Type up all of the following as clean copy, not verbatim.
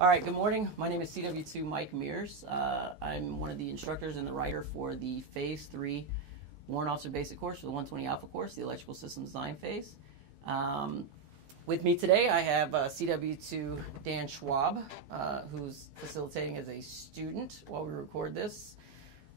All right, good morning. My name is CW2 Mike Mears. I'm one of the instructors and the writer for the Phase 3 Warrant Officer Basic course for the 120 Alpha course, the Electrical System Design phase. With me today, I have CW2 Dan Schwab, who's facilitating as a student while we record this.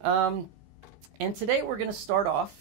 And today we're going to start off,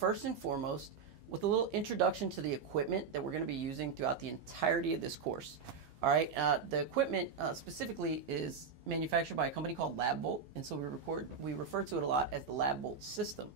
first and foremost, with a little introduction to the equipment that we're going to be using throughout the entirety of this course. All right, the equipment specifically is manufactured by a company called LabVolt, and so we refer to it a lot as the LabVolt system.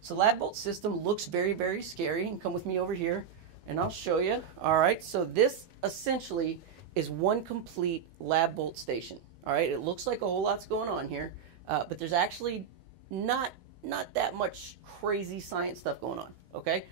So LabVolt system looks very, very scary, and come with me over here, and I'll show you. All right, so this essentially is one complete LabVolt station. All right, it looks like a whole lot's going on here, but there's actually not that much crazy science stuff going on. Okay,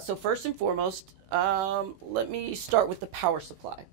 so first and foremost, let me start with the power supply.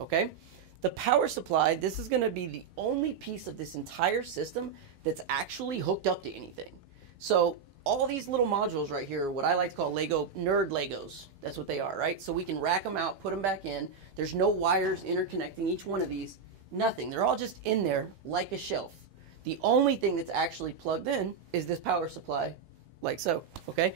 Okay, the power supply, this is going to be the only piece of this entire system that's actually hooked up to anything. So all these little modules right here are what I like to call nerd Legos. That's what they are, right? So we can rack them out, put them back in. There's no wires interconnecting each one of these. Nothing. They're all just in there like a shelf. The only thing that's actually plugged in is this power supply, like so, okay?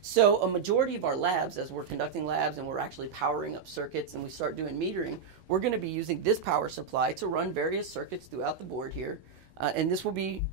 So a majority of our labs, as we're conducting labs and we're actually powering up circuits and we start doing metering, we're going to be using this power supply to run various circuits throughout the board here, and this will be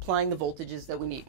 applying the voltages that we need.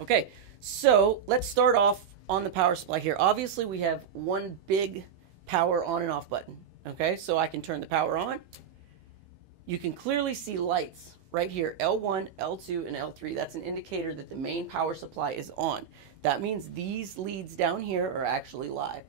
Okay, so let's start off on the power supply here. Obviously, we have one big power on and off button, okay? So I can turn the power on. You can clearly see lights right here, L1, L2, and L3. That's an indicator that the main power supply is on. That means these leads down here are actually live,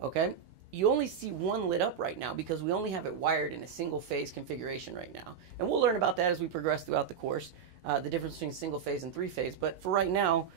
okay? You only see one lit up right now because we only have it wired in a single phase configuration right now. And we'll learn about that as we progress throughout the course, the difference between single phase and three phase. But for right now,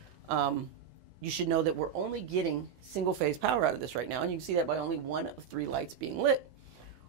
you should know that we're only getting single phase power out of this right now. And you can see that by only one of three lights being lit.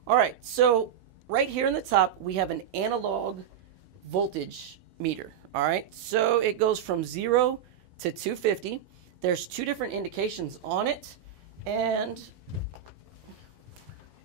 All right, so right here in the top, we have an analog voltage meter. All right, so it goes from 0 to 250. There's two different indications on it, and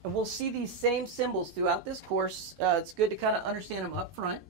we'll see these same symbols throughout this course. It's good to kind of understand them up front.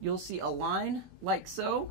You'll see a line like so,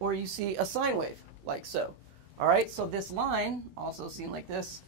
or you see a sine wave like so. All right, so this line, also seen like this,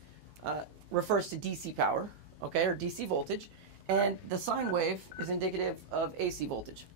refers to DC power, okay, or DC voltage, and the sine wave is indicative of AC voltage.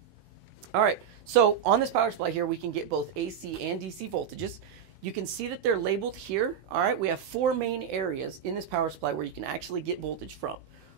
All right, so on this power supply here, we can get both AC and DC voltages. You can see that they're labeled here. All right, we have four main areas in this power supply where you can actually get voltage from.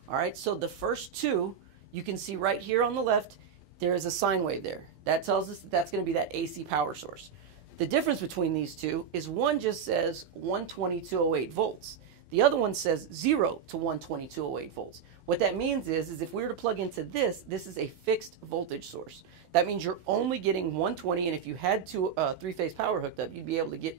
All right, so the first two, you can see right here on the left, there is a sine wave there. That tells us that that's going to be that AC power source. The difference between these two is one just says 120-208 volts. The other one says 0 to 120-208 volts. What that means is if we were to plug into this is a fixed voltage source. That means you're only getting 120, and if you had three-phase power hooked up, you'd be able to get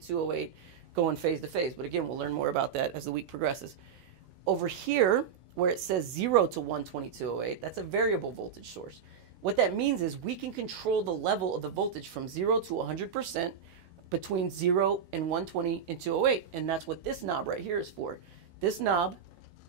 208 going phase to phase. But again, we'll learn more about that as the week progresses. Over here, where it says 0 to 120-208, that's a variable voltage source. What that means is we can control the level of the voltage from 0 to 100% between 0 and 120 and 208, and that's what this knob right here is for. This knob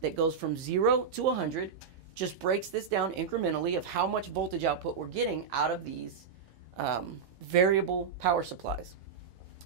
that goes from 0 to 100 just breaks this down incrementally of how much voltage output we're getting out of these variable power supplies.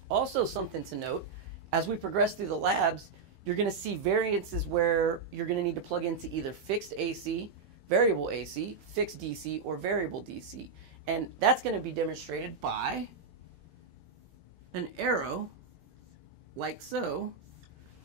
Also, something to note, as we progress through the labs, you're going to see variances where you're going to need to plug into either fixed AC, variable AC, fixed DC, or variable DC. And that's going to be demonstrated by an arrow like so.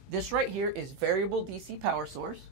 This right here is variable DC power source.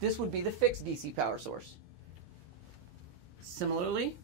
This would be the fixed DC power source. Similarly,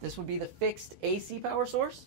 this would be the fixed AC power source.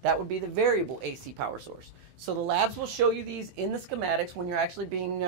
That would be the variable AC power source. So the labs will show you these in the schematics when you're actually being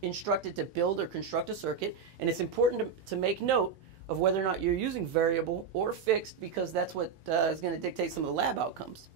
instructed to build or construct a circuit. And it's important to make note of whether or not you're using variable or fixed, because that's what is going to dictate some of the lab outcomes.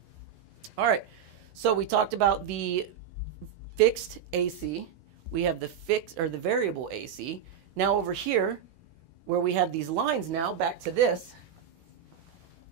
All right, so we talked about the fixed AC. We have the fixed or the variable AC. Now over here, where we have these lines now, back to this,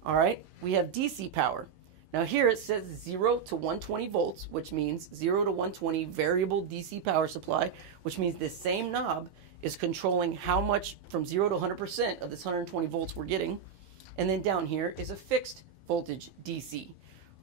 all right, we have DC power. Now here it says 0 to 120 volts, which means 0 to 120 variable DC power supply, which means this same knob is controlling how much from 0 to 100% of this 120 volts we're getting. And then down here is a fixed voltage DC.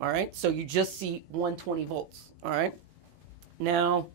All right, so you just see 120 volts. All right. Now,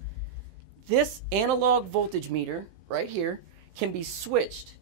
this analog voltage meter right here can be switched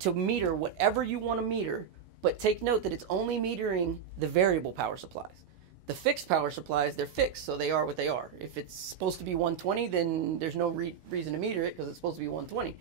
to meter whatever you want to meter, but take note that it's only metering the variable power supplies. The fixed power supplies, they're fixed, so they are what they are. If it's supposed to be 120, then there's no reason to meter it because it's supposed to be 120.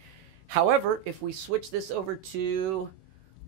However, if we switch this over to,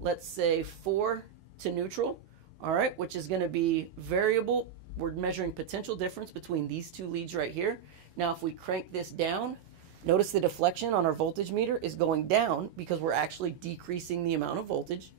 let's say, 4 to neutral, all right, which is going to be variable, we're measuring potential difference between these two leads right here. Now, if we crank this down, notice the deflection on our voltage meter is going down because we're actually decreasing the amount of voltage.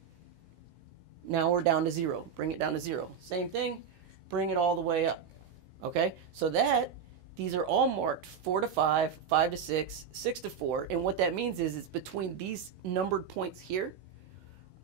Now we're down to 0. Bring it down to 0. Same thing, bring it all the way up. Okay, so these are all marked 4 to 5, 5 to 6, 6 to 4, and what that means is it's between these numbered points here.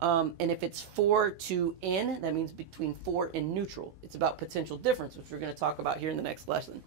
And if it's 4 to N, that means between 4 and neutral. It's about potential difference, which we're going to talk about here in the next lesson.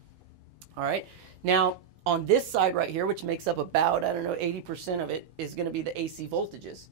All right. Now, on this side right here, which makes up about, 80% of it, is going to be the AC voltages.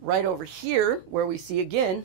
Right over here, where we see, again,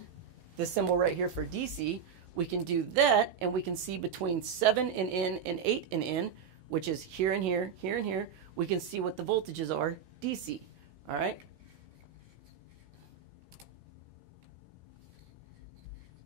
this symbol right here for DC, we can do that, and we can see between 7 in N and 8 in N, which is here and here, here and here, we can see what the voltages are DC. All right.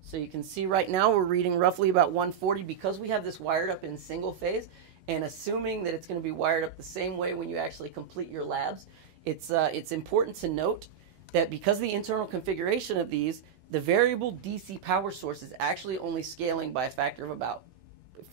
So you can see right now we're reading roughly about 140 because we have this wired up in single phase, and assuming that it's going to be wired up the same way when you actually complete your labs, it's important to note that because of the internal configuration of these, the variable DC power source is actually only scaling by a factor of about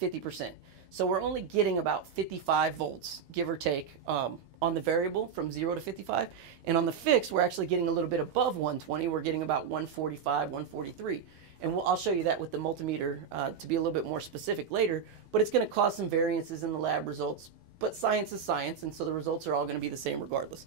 50%. So we're only getting about 55 volts, give or take, on the variable from 0 to 55. And on the fixed, we're actually getting a little bit above 120. We're getting about 145, 143. And I'll show you that with the multimeter to be a little bit more specific later. But it's going to cause some variances in the lab results. But science is science, and so the results are all going to be the same regardless.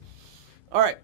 All right.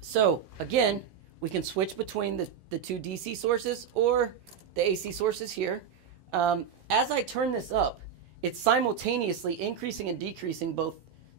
So, again, we can switch between the two DC sources or the AC sources here. As I turn this up, it's simultaneously increasing and decreasing both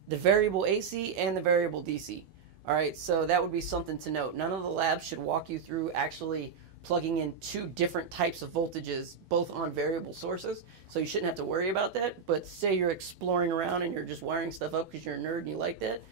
the variable AC and the variable DC. All right, so that would be something to note. None of the labs should walk you through actually plugging in two different types of voltages, both on variable sources, so you shouldn't have to worry about that. But say you're exploring around and you're just wiring stuff up because you're a nerd and you like that,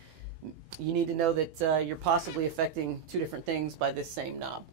you need to know that you're possibly affecting two different things by this same knob.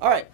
All right,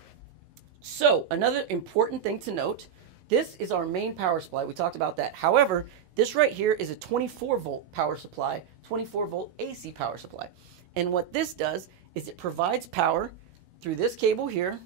so another important thing to note, this is our main power supply. We talked about that. However, this right here is a 24-volt power supply, 24-volt AC power supply. And what this does is it provides power through this cable here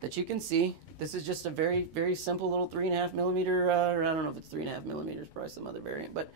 that you can see. This is just a very, very simple little 3.5 millimeter, or I don't know if it's 3.5 millimeters, probably some other variant, but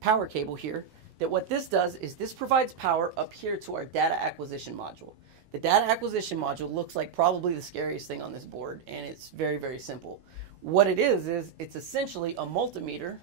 power cable here. That what this does is this provides power up here to our data acquisition module. The data acquisition module looks like probably the scariest thing on this board, and it's very, very simple. What it is it's essentially a multimeter,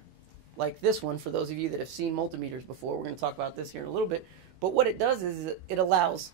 like this one, for those of you that have seen multimeters before. We're going to talk about this here in a little bit. But what it does is it allows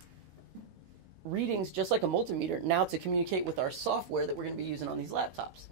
readings just like a multimeter now to communicate with our software that we're going to be using on these laptops.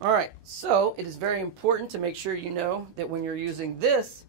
All right, so it is very important to make sure you know that when you're using this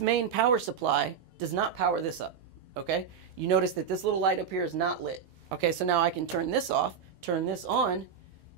main power supply does not power this up, okay? You notice that this little light up here is not lit. Okay, so now I can turn this off, turn this on.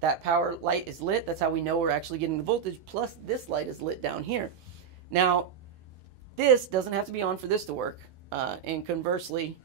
That power light is lit. That's how we know we're actually getting the voltage, plus this light is lit down here. Now, this doesn't have to be on for this to work, and conversely,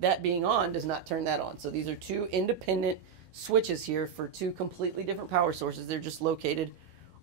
that being on does not turn that on. So these are two independent switches here for two completely different power sources. They're just located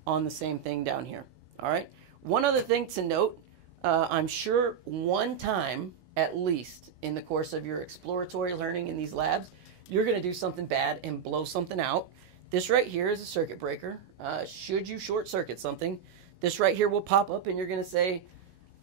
on the same thing down here. All right. One other thing to note, I'm sure one time at least in the course of your exploratory learning in these labs, you're going to do something bad and blow something out. This right here is a circuit breaker. Should you short circuit something, this right here will pop up and you're going to say,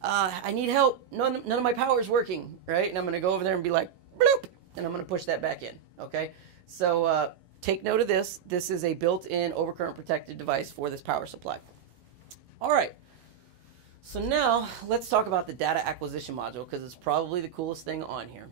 I need help. None of my power is working, right? And I'm going to go over there and be like, bloop, and I'm going to push that back in, okay? So take note of this. This is a built-in overcurrent protected device for this power supply. All right. So now let's talk about the data acquisition module because it's probably the coolest thing on here.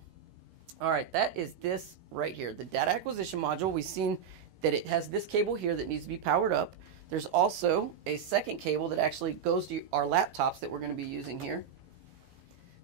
All right, that is this right here, the data acquisition module. We've seen that it has this cable here that needs to be powered up. There's also a second cable that actually goes to our laptops that we're going to be using here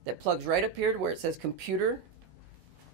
that plugs right up here to where it says computer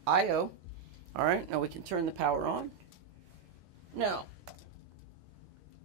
I/O. All right, now we can turn the power on. Now,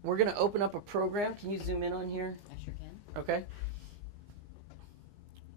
we're going to open up a program. Can you zoom in on here? I sure can. Okay.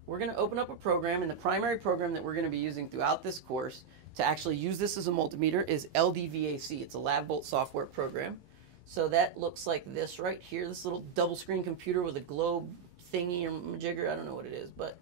We're going to open up a program, and the primary program that we're going to be using throughout this course to actually use this as a multimeter is LDVAC. It's a LabVolt software program. So that looks like this right here, this little double screen computer with a globe thingy or majigger. I don't know what it is, but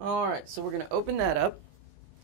all right, so we're going to open that up.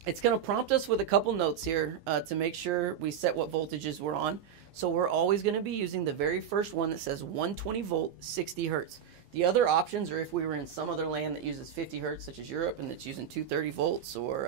It's going to prompt us with a couple notes here to make sure we set what voltages we're on. So we're always going to be using the very first one that says 120 volt, 60 hertz. The other options are if we were in some other land that uses 50 hertz, such as Europe, and that's using 230 volts or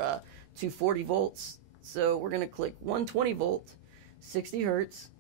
240 volts. So we're going to click 120 volt, 60 hertz,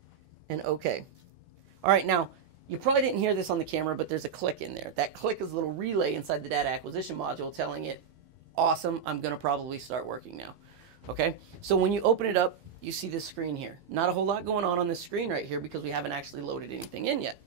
and OK. All right, now, you probably didn't hear this on the camera, but there's a click in there. That click is a little relay inside the data acquisition module telling it, awesome, I'm going to probably start working now. Okay, so when you open it up, you see this screen here. Not a whole lot going on this screen right here because we haven't actually loaded anything in yet.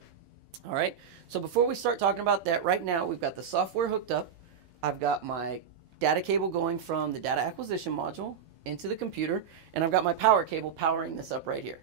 All right, so before we start talking about that, right now we've got the software hooked up. I've got my data cable going from the data acquisition module into the computer, and I've got my power cable powering this up right here.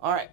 All right,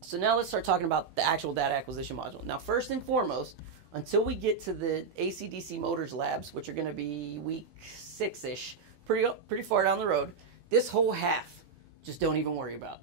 so now let's start talking about the actual data acquisition module. Now, first and foremost, until we get to the AC/DC motors labs, which are going to be week 6-ish, pretty far down the road, this whole half, just don't even worry about.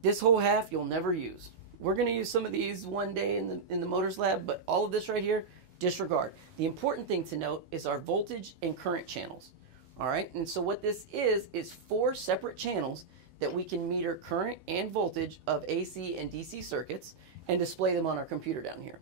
This whole half you'll never use. We're going to use some of these one day in the motors lab, but all of this right here, disregard. The important thing to note is our voltage and current channels. All right, and so what this is 4 separate channels that we can meter current and voltage of AC and DC circuits and display them on our computer down here.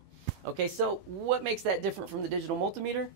Okay, so what makes that different from the digital multimeter?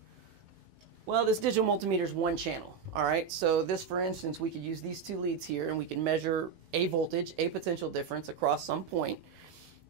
Well, this digital multimeter is one channel. All right, so this, for instance, we could use these 2 leads here and we can measure a voltage, a potential difference across some point,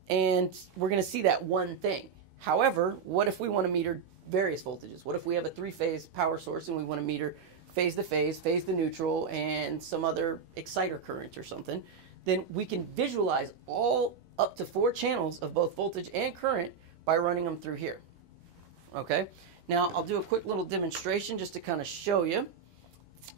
and we're going to see that one thing. However, what if we want to meter various voltages? What if we have a 3-phase power source and we want to meter phase to phase, phase to neutral, and some other exciter current or something? Then we can visualize all up to 4 channels of both voltage and current by running them through here. Okay, now I'll do a quick little demonstration just to kind of show you.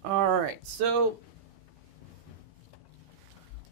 All right, so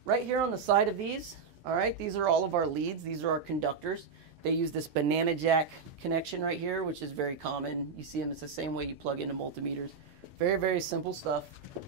right here on the side of these, all right, these are all of our leads. These are our conductors. They use this banana jack connection right here, which is very common. You see them, it's the same way you plug into multimeters. Very, very simple stuff.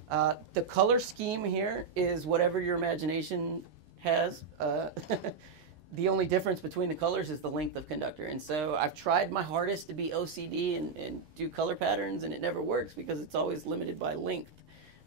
The color scheme here is whatever your imagination has. The only difference between the colors is the length of conductor. And so I've tried my hardest to be OCD and do color patterns, and it never works because it's always limited by length,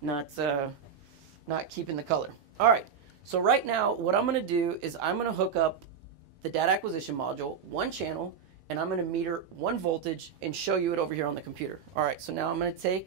not keeping the color. All right, so right now what I'm going to do is I'm going to hook up the data acquisition module, 1 channel, and I'm going to meter 1 voltage and show you it over here on the computer. All right, so now I'm going to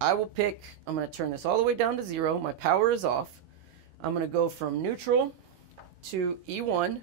I'm going to turn this all the way down to 0. My power is off. I'm going to go from neutral to E1.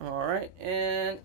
All right, and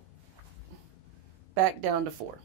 back down to 4.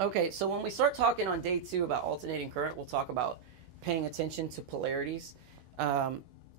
Okay, so when we start talking on day 2 about alternating current, we'll talk about paying attention to polarities.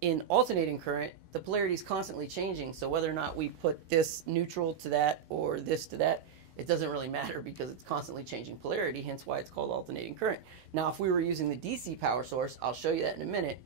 In alternating current, the polarity is constantly changing, so whether or not we put this neutral to that or this to that, it doesn't really matter because it's constantly changing polarity, hence why it's called alternating current. Now, if we were using the DC power source, I'll show you that in a minute,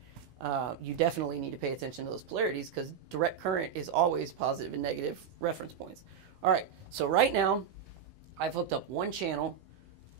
you definitely need to pay attention to those polarities because direct current is always positive and negative reference points. All right, so right now, I've hooked up 1 channel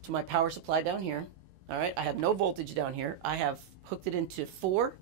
to my power supply down here. All right, I have no voltage down here. I have hooked it into 4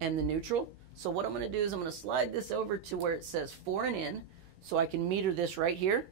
and the neutral. So what I'm going to do is I'm going to slide this over to where it says 4 and in so I can meter this right here.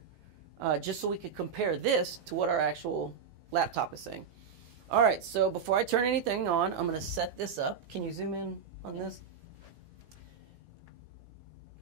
Just so we could compare this to what our actual laptop is saying. All right, so before I turn anything on, I'm going to set this up. Can you zoom in on this?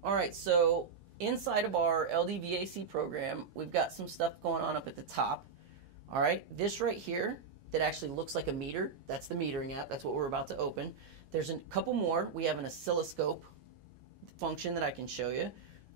All right, so inside of our LDVAC program, we've got some stuff going on up at the top. All right, this right here that actually looks like a meter, that's the metering app. That's what we're about to open. There's a couple more. We have an oscilloscope function that I can show you,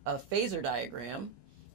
a phasor diagram,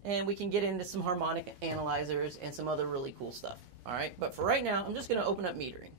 and we can get into some harmonic analyzers and some other really cool stuff. All right, but for right now, I'm just going to open up metering.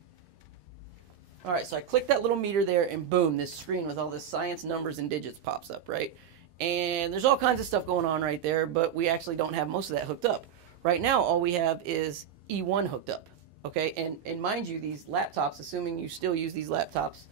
All right, so I click that little meter there, and boom, this screen with all this science, numbers, and digits pops up, right? And there's all kinds of stuff going on right there, but we actually don't have most of that hooked up. Right now, all we have is E1 hooked up, okay? And mind you, these laptops, assuming you still use these laptops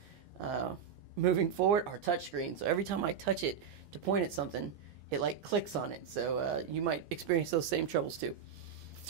moving forward, are touchscreen. So every time I touch it to point at something, it like clicks on it. So you might experience those same troubles too.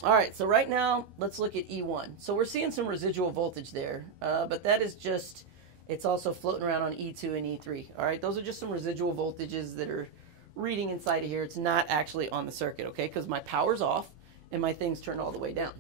All right, so right now, let's look at E1. So we're seeing some residual voltage there, but that is just, it's also floating around on E2 and E3. All right, those are just some residual voltages that are reading inside of here. It's not actually on the circuit, okay, because my power's off and my thing's turned all the way down,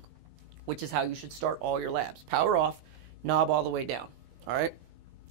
which is how you should start all your labs. Power off, knob all the way down, all right?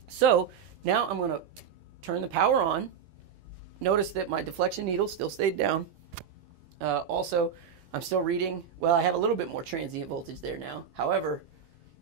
So now I'm going to turn the power on. Notice that my deflection needle still stayed down. Also, I'm still reading, well, I have a little bit more transient voltage there now. However,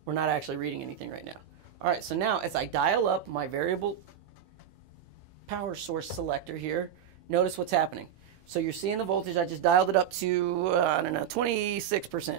we're not actually reading anything right now. All right, so now as I dial up my variable power source selector here, notice what's happening. So you're seeing the voltage, I just dialed it up to, I don't know, 26%.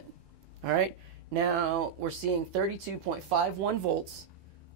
All right, now we're seeing 32.51 volts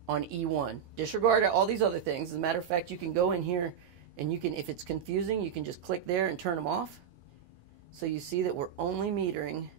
on E1. Disregard all these other things. As a matter of fact, you can go in here and you can, if it's confusing, you can just click there and turn them off. So you see that we're only metering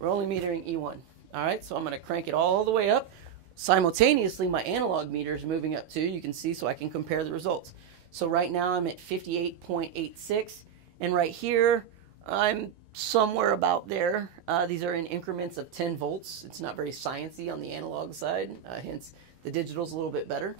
E1. All right, so I'm going to crank it all the way up. Simultaneously, my analog meter is moving up too. You can see, so I can compare the results. So right now I'm at 58.86, and right here I'm somewhere about there. These are in increments of 10 volts. It's not very sciencey on the analog side, hence the digital's a little bit better.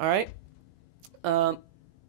All right.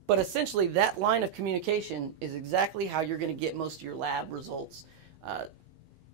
But essentially, that line of communication is exactly how you're going to get most of your lab results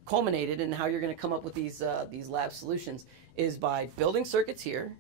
culminated, and how you're going to come up with these lab solutions is by building circuits here,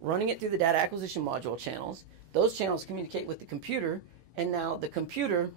running it through the data acquisition module channels. Those channels communicate with the computer, and now the computer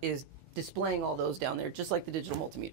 is displaying all those down there, just like the digital multimeter.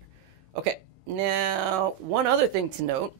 Okay, now one other thing to note.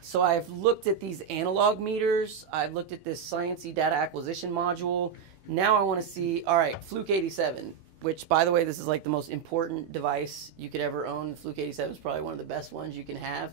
So I've looked at these analog meters. I've looked at this sciencey data acquisition module. Now I want to see, all right, Fluke 87, which, by the way, this is like the most important device you could ever own. Fluke 87 is probably one of the best ones you can have.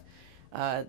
A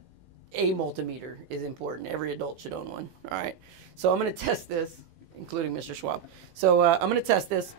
multimeter is important. Every adult should own one. All right. So I'm going to test this, including Mr. Schwab. So I'm going to test this,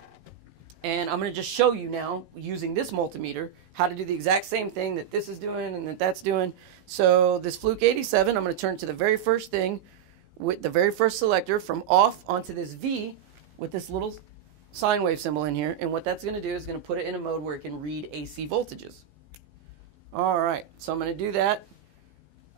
and I'm going to just show you now, using this multimeter, how to do the exact same thing that this is doing and that that's doing. So this Fluke 87, I'm going to turn to the very first thing with the very first selector from off onto this V with this little sine wave symbol in here. And what that's going to do is going to put it in a mode where it can read AC voltages. All right, so I'm going to do that.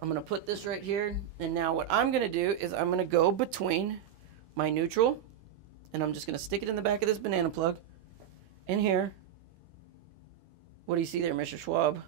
I'm going to put this right here. And now what I'm going to do is I'm going to go between my neutral, and I'm just going to stick it in the back of this banana plug in here. What do you see there, Mr. Schwab?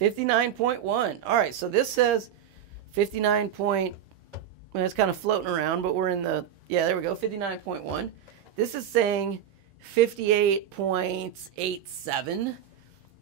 59.1. All right, so this says 59 point, well, it's kind of floating around, but we're in the, yeah, there we go, 59.1. This is saying 58.87.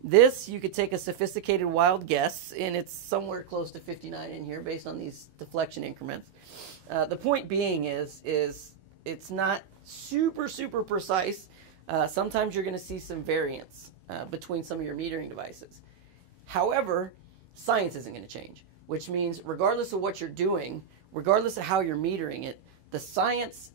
This, you could take a sophisticated wild guess, and it's somewhere close to 59 in here based on these deflection increments. The point being is it's not super precise. Sometimes you're going to see some variance between some of your metering devices. However, science isn't going to change, which means regardless of what you're doing, regardless of how you're metering it, the science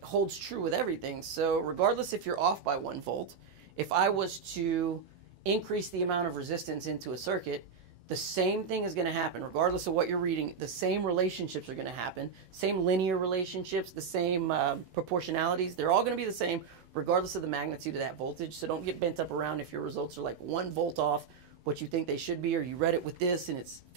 holds true with everything. So regardless if you're off by 1 volt, if I was to increase the amount of resistance into a circuit, the same thing is going to happen. Regardless of what you're reading, the same relationships are going to happen, same linear relationships, the same proportionalities. They're all going to be the same regardless of the magnitude of that voltage. So don't get bent up around if your results are like 1 volt off what you think they should be, or you read it with this and it's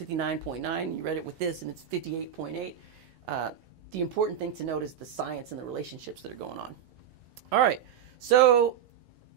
59.9, you read it with this and it's 58.8. The important thing to note is the science and the relationships that are going on. All right, so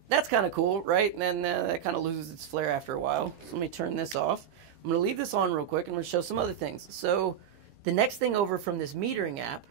that's kind of cool, right? And then that kind of loses its flair after a while. So let me turn this off. I'm going to leave this on real quick, and I'm going to show some other things. So the next thing over from this metering app,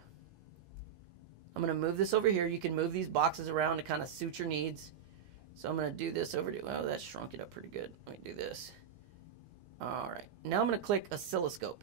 I'm going to move this over here. You can move these boxes around to kind of suit your needs. So I'm going to do this over to, well, that shrunk it up pretty good. Let me do this. All right. Now I'm going to click oscilloscope.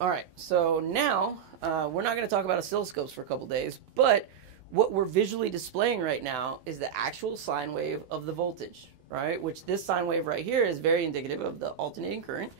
All right, so now we're not going to talk about oscilloscopes for a couple days, but what we're visually displaying right now is the actual sine wave of the voltage, right? Which this sine wave right here is very indicative of the alternating current.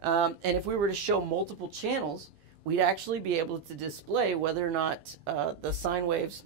And if we were to show multiple channels, we'd actually be able to display whether or not the sine waves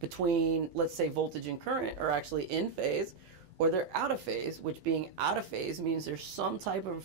between, let's say, voltage and current are actually in phase or they're out of phase, which being out of phase means there's some type of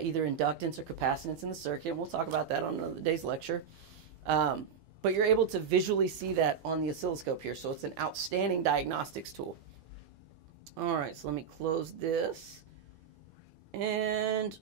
either inductance or capacitance in the circuit. And we'll talk about that on another day's lecture. But you're able to visually see that on the oscilloscope here. So it's an outstanding diagnostics tool. All right, so let me close this and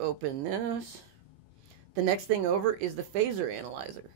open this. The next thing over is the phasor analyzer.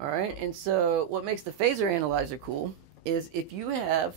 All right, and so what makes the phasor analyzer cool is if you have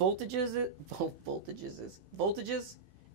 voltages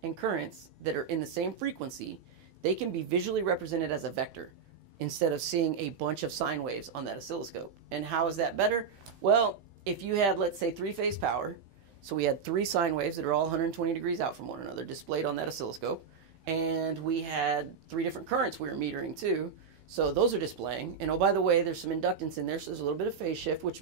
and currents that are in the same frequency, they can be visually represented as a vector instead of seeing a bunch of sine waves on that oscilloscope. And how is that better? Well, if you had, let's say, three-phase power, so we had three sine waves that are all 120 degrees out from one another displayed on that oscilloscope, and we had three different currents we were metering too, so those are displaying. And oh, by the way, there's some inductance in there, so there's a little bit of phase shift, which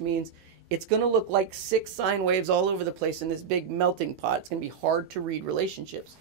means it's going to look like six sine waves all over the place in this big melting pot. It's going to be hard to read relationships.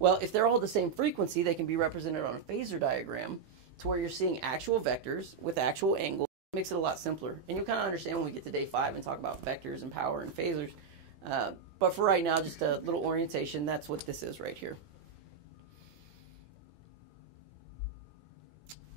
Well, if they're all the same frequency, they can be represented on a phasor diagram to where you're seeing actual vectors with actual angles. It makes it a lot simpler. And you'll kind of understand when we get to day 5 and talk about vectors and power and phasors. But for right now, just a little orientation. That's what this is right here.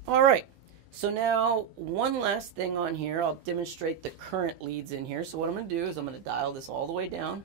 All right. So now one last thing on here. I'll demonstrate the current leads in here. So what I'm going to do is I'm going to dial this all the way down,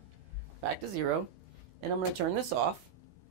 back to 0, and I'm going to turn this off.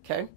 Okay.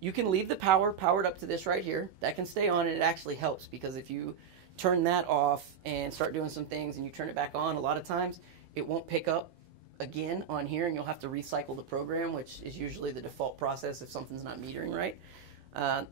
You can leave the power powered up to this right here. That can stay on, and it actually helps because if you turn that off and start doing some things and you turn it back on, a lot of times it won't pick up again on here, and you'll have to recycle the program, which is usually the default process if something's not metering right.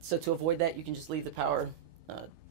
So to avoid that, you can just leave the power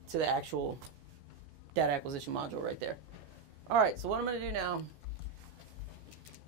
to the actual data acquisition module right there. All right, so what I'm going to do now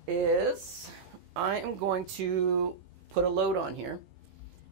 is I am going to put a load on here,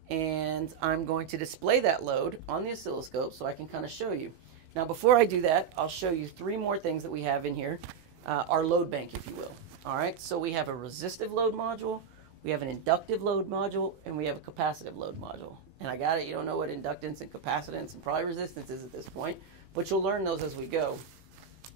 and I'm going to display that load on the oscilloscope so I can kind of show you. Now, before I do that, I'll show you 3 more things that we have in here, our load bank, if you will. All right, so we have a resistive load module, we have an inductive load module, and we have a capacitive load module. And I got it, you don't know what inductance and capacitance and probably resistance is at this point, but you'll learn those as we go.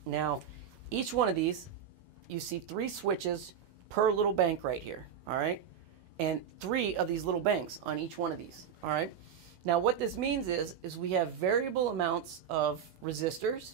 Now, each one of these, you see 3 switches per little bank right here, all right? And 3 of these little banks on each one of these, all right? Now, what this means is we have variable amounts of resistors,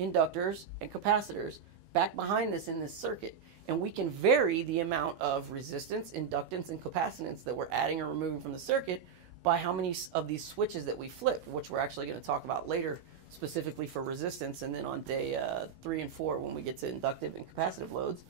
inductors, and capacitors back behind this in this circuit. And we can vary the amount of resistance, inductance, and capacitance that we're adding or removing from the circuit by how many of these switches that we flip, which we're actually going to talk about later, specifically for resistance, and then on day 3 and 4 when we get to inductive and capacitive loads,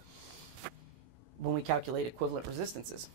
when we calculate equivalent resistances.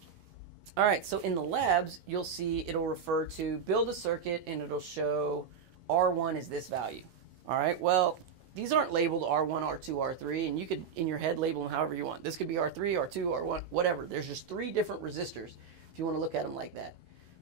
All right, so in the labs, you'll see it'll refer to build a circuit, and it'll show R1 is this value. All right, well, these aren't labeled R1, R2, R3, and you could, in your head, label them however you want. This could be R3, R2, R1, whatever. There's just 3 different resistors, if you want to look at them like that.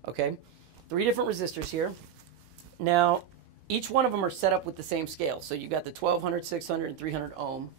Okay, 3 different resistors here. Now, each one of them are set up with the same scale. So you got the 1200, 600, and 300 ohm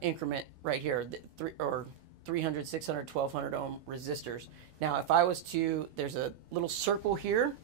increment right here, or 300, 600, 1200 ohm resistors. Now, if I was to, there's a little circle here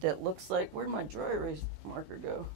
that looks like, where'd my dry erase marker go?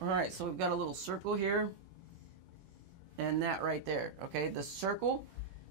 All right, so we've got a little circle here and that right there, okay? The circle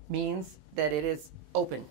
means that it is open.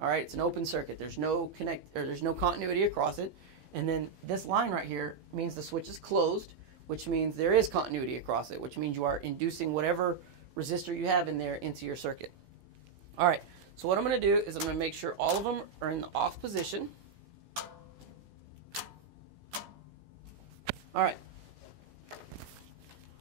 All right, it's an open circuit. There's no there's no continuity across it. And then this line right here means the switch is closed, which means there is continuity across it, which means you are inducing whatever resistor you have in there into your circuit. All right, so what I'm going to do is I'm going to make sure all of them are in the off position. All right.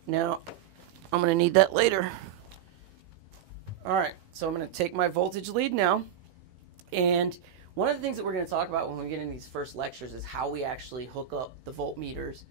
Now, I'm going to need that later. All right, so I'm going to take my voltage lead now. And one of the things that we're going to talk about when we get into these first lectures is how we actually hook up the voltmeters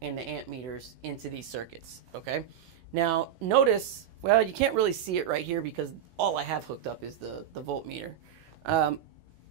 and the amp meters into these circuits, okay? Now, notice, well, you can't really see it right here because all I have hooked up is the voltmeter.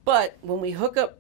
But when we hook up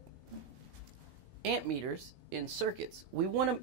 amp meters in circuits, we want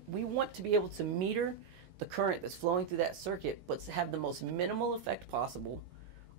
to be able to meter the current that's flowing through that circuit, but to have the most minimal effect possible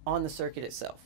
on the circuit itself.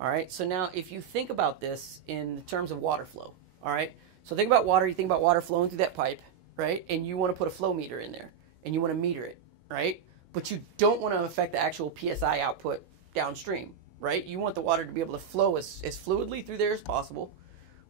All right, so now if you think about this in terms of water flow, all right, so think about water, you think about water flowing through that pipe, right, and you want to put a flow meter in there, and you want to meter it, right, but you don't want to affect the actual PSI output downstream, right? You want the water to be able to flow as fluidly through there as possible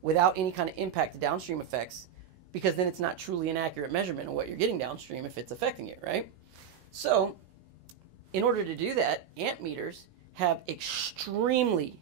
without any kind of impact to downstream effects, because then it's not truly an accurate measurement of what you're getting downstream if it's affecting it, right? So in order to do that, amp meters have extremely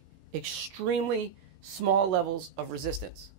small levels of resistance,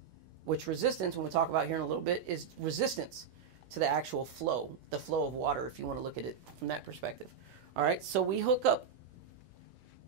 which resistance, when we talk about here in a little bit, is resistance to the actual flow, the flow of water, if you want to look at it from that perspective. All right, so we hook up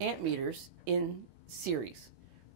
amp meters in series.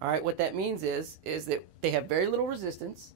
All right, what that means is that they have very little resistance,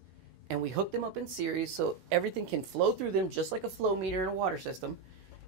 and we hook them up in series so everything can flow through them just like a flow meter in a water system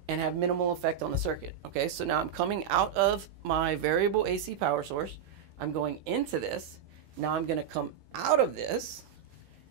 and have minimal effect on the circuit. Okay, so now I'm coming out of my variable AC power source. I'm going into this. Now I'm going to come out of this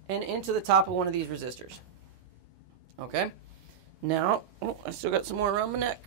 and into the top of one of these resistors. Okay, now, oh, I still got some more around my neck.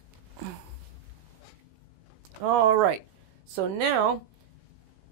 All right, so now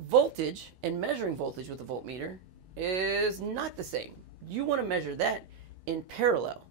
voltage and measuring voltage with a voltmeter is not the same. You want to measure that in parallel.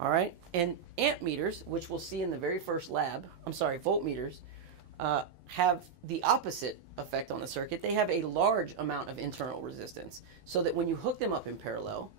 All right, and amp meters, which we'll see in the very first lab, voltmeters, have the opposite effect on the circuit. They have a large amount of internal resistance, so that when you hook them up in parallel,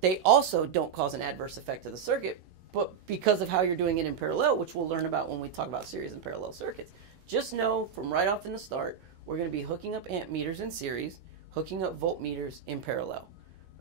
they also don't cause an adverse effect to the circuit, but because of how you're doing it in parallel, which we'll learn about when we talk about series and parallel circuits, just know from right off in the start, we're going to be hooking up amp meters in series, hooking up voltmeters in parallel.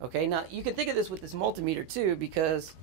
Okay, now you can think of this with this multimeter too, because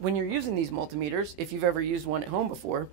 when you're using these multimeters, if you've ever used one at home before,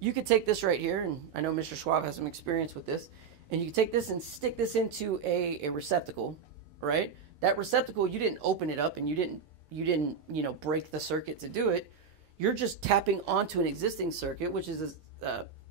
you could take this right here, and I know Mr. Schwab has some experience with this, and you can take this and stick this into a receptacle, right? That receptacle, you didn't open it up and you didn't break the circuit to do it. You're just tapping onto an existing circuit, which is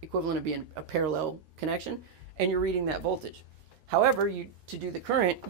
equivalent to being a parallel connection, and you're reading that voltage. However, to do the current,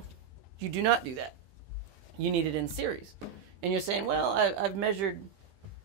you do not do that. You need it in series. And you're saying, well, I've measured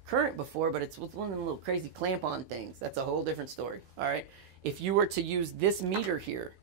current before, but it's with one of them little crazy clamp-on things. That's a whole different story, all right? If you were to use this meter here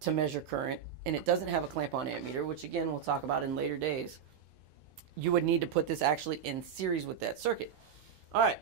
to measure current, and it doesn't have a clamp-on amp meter, which again we'll talk about in later days, you would need to put this actually in series with that circuit. All right,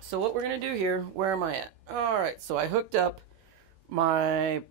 so what we're going to do here, where am I at? All right, so I hooked up my,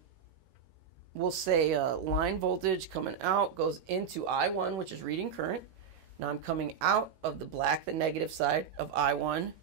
we'll say line voltage coming out, goes into I1, which is reading current. Now I'm coming out of the black, the negative side of I1,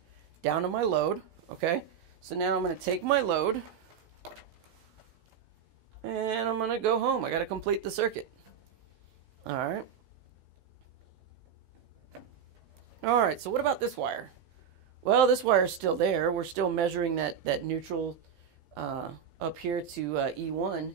down to my load, okay? So now I'm going to take my load, and I'm going to go home. I got to complete the circuit. All right. All right, so what about this wire? Well, this wire is still there. We're still measuring that neutral up here to E1.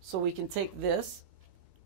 So we can take this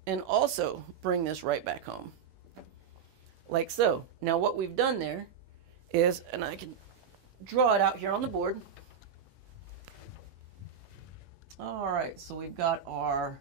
and also bring this right back home. Like so. Now what we've done there is, and I can draw it out here on the board. All right, so we've got our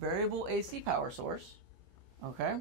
variable AC power source. Okay.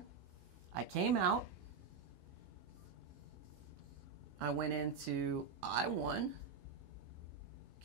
I came out. I went into I1,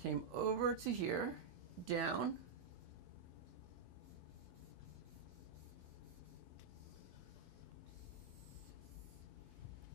came over to here, down,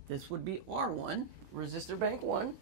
this would be R1, resistor bank 1,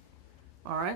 all right,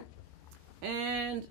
and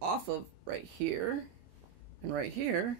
off of right here and right here,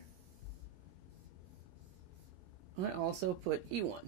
I also put E1.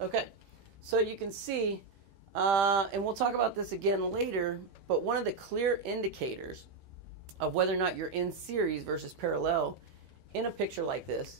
Okay. So you can see, and we'll talk about this again later, but one of the clear indicators of whether or not you're in series versus parallel in a picture like this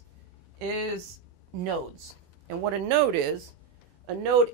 is nodes. And what a node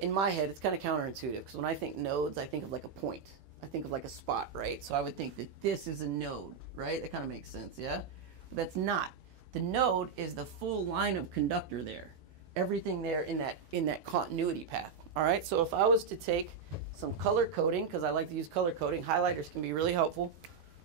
in my head, it's kind of counterintuitive, because when I think nodes, I think of like a point. I think of like a spot, right? So I would think that this is a node, right? That kind of makes sense, yeah? But that's not. The node is the full line of conductor there. Everything there in that continuity path. All right, so if I was to take some color coding, because I like to use color coding, highlighters can be really helpful.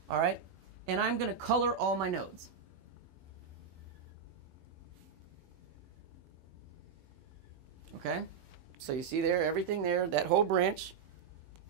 All right, and I'm going to color all my nodes. Okay, so you see there, everything there, that whole branch,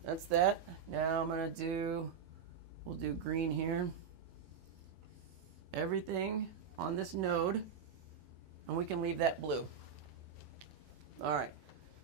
that's that. Now I'm going to do, we'll do green here. Everything on this node, and we can leave that blue. All right,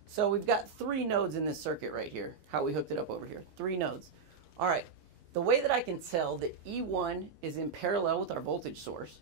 so we've got 3 nodes in this circuit right here, how we hooked it up over here, 3 nodes. All right, the way that I can tell that E1 is in parallel with our voltage source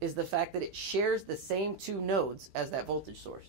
is the fact that it shares the same 2 nodes as that voltage source.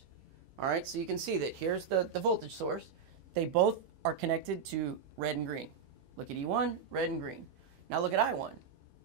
All right, so you can see that here's the voltage source. They both are connected to red and green. Look at E1, red and green. Now look at I1,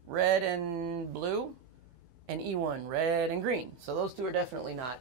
red and blue, and E1, red and green. So those 2 are definitely not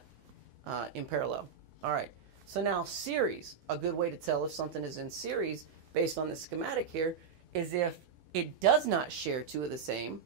in parallel. All right, so now series, a good way to tell if something is in series based on the schematic here is if it does not share 2 of the same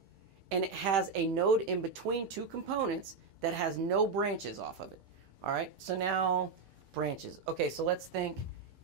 and it has a node in between 2 components that has no branches off of it. All right, so now branches. Okay, so let's think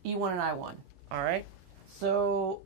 E1 and I1. All right, so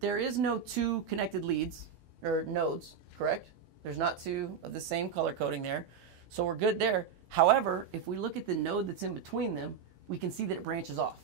there is no 2 connected leads or nodes, correct? There's not 2 of the same color coding there, so we're good there. However, if we look at the node that's in between them, we can see that it branches off.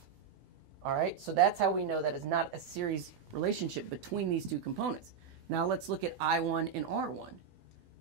All right, so that's how we know that is not a series relationship between these 2 components. Now let's look at I1 and R1.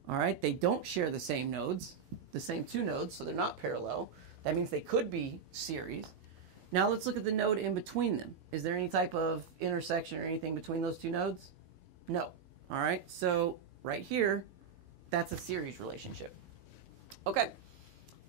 All right, they don't share the same nodes, the same 2 nodes, so they're not parallel. That means they could be series. Now let's look at the node in between them. Is there any type of intersection or anything between those 2 nodes? No. All right, so right here, that's a series relationship. Okay.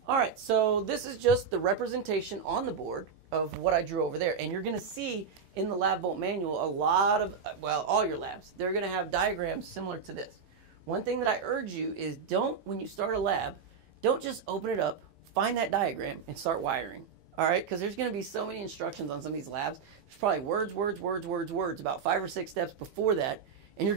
All right, so this is just the representation on the board of what I drew over there. And you're going to see in the LabVolt manual a lot of, well, all your labs, they're going to have diagrams similar to this. One thing that I urge you is don't, when you start a lab, don't just open it up, find that diagram, and start wiring. All right, because there's going to be so many instructions on some of these labs. There's probably words, about 5 or 6 steps before that, and you're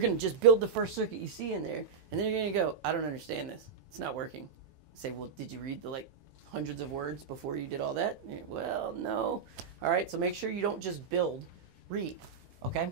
going to just build the first circuit you see in there, and then you're going to go, I don't understand this. It's not working. Say, well, did you read the hundreds of words before you did all that? Well, no. All right, so make sure you don't just build, read, okay?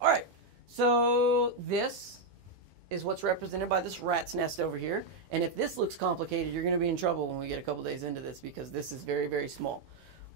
All right, so this is what's represented by this rat's nest over here. And if this looks complicated, you're going to be in trouble when we get a couple days into this because this is very, very small.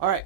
All right,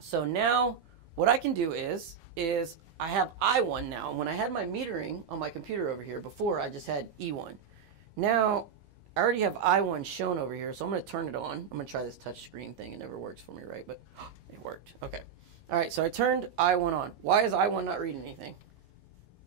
so now what I can do is I have I1 now. And when I had my metering on my computer over here, before I just had E1. Now, I already have I1 shown over here, so I'm going to turn it on. I'm going to try this touch screen thing. It never works for me, right? But it worked. Okay. All right, so I turned I1 on. Why is I1 not reading anything?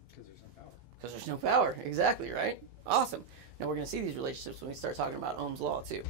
Because there's no power. Because there's no power. Exactly, right? Awesome. Now we're going to see these relationships when we start talking about Ohm's law, too.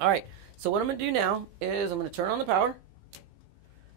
All right, so what I'm going to do now is I'm going to turn on the power,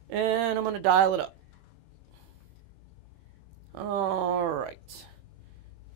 and I'm going to dial it up. All right.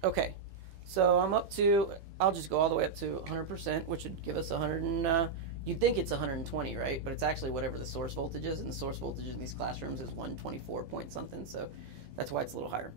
Okay, so I'm up to, I'll just go all the way up to 100%, which would give us 100 and, you'd think it's 120, right? But it's actually whatever the source voltage is, and the source voltage in these classrooms is 124 point something, so that's why it's a little higher.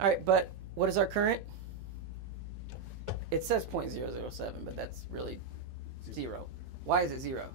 All right, but what is our current? It says 0.007, but that's really 0. Why is it 0?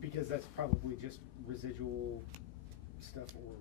Because that's probably just residual stuff or...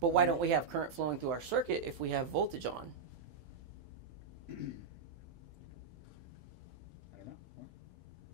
But why don't we have current flowing through our circuit if we have voltage on? I don't know.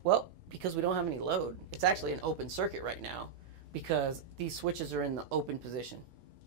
What? Well, because we don't have any load. It's actually an open circuit right now because these switches are in the open position.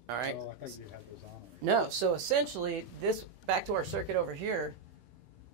All right? Oh, I thought you had those on already. No, so essentially, this, back to our circuit over here,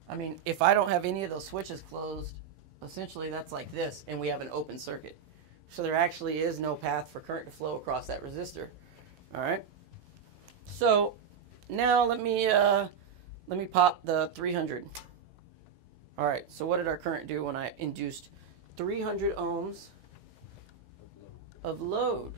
I mean, if I don't have any of those switches closed, essentially that's like this, and we have an open circuit. So there actually is no path for current to flow across that resistor. All right? So now let me pop the 300. All right, so what did our current do when I induced 300 ohms of load?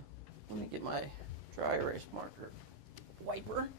Let me get my dry erase marker wiper.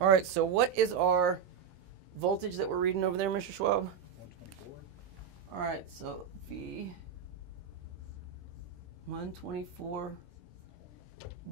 All right, so what is our voltage that we're reading over there, Mr. Schwab? 124. All right, so V 124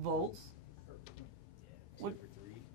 volts.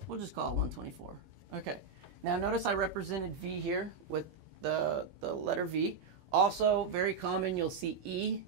We'll just call it 124. Okay. Now notice I represented V here with the letter V. Also, very common, you'll see E.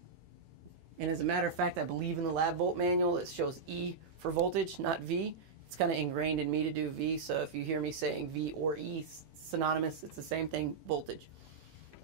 And as a matter of fact, I believe in the LabVolt manual, it shows E for voltage, not V. It's kind of ingrained in me to do V, so if you hear me saying V or E synonymous, it's the same thing, voltage.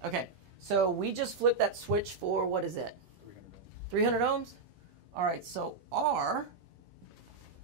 Okay, so we just flipped that switch for, what is that? 300 ohms? All right, so R,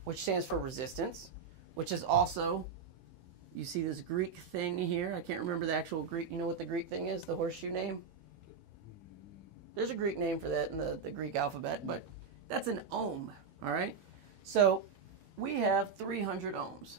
which stands for resistance, which is also, you see this Greek thing here. I can't remember the actual Greek. You know what the Greek thing is, the horseshoe name? There's a Greek name for that in the Greek alphabet, but that's an ohm, all right? So we have 300 ohms.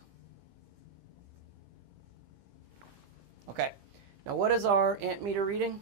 Okay, now what is our amp meter reading?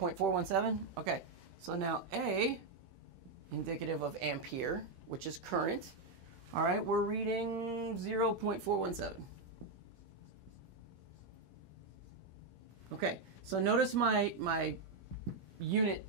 0.417. Okay, so now A, indicative of ampere, which is current. All right, we're reading 0.417. Okay, so notice my unit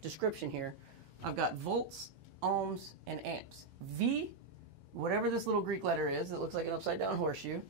description here. I've got volts, ohms, and amps. V, whatever this little Greek letter is, it looks like an upside down horseshoe,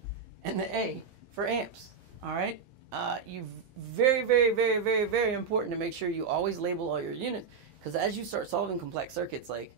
and the A for amps. All right, very, very, very, very, very important to make sure you always label all your units, because as you start solving complex circuits, like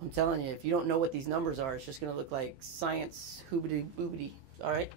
I'm telling you, if you don't know what these numbers are, it's just going to look like science hoobity boobity. All right,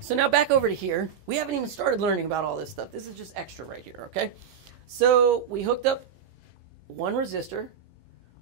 so now back over to here. We haven't even started learning about all this stuff. This is just extra right here, okay? So we hooked up one resistor.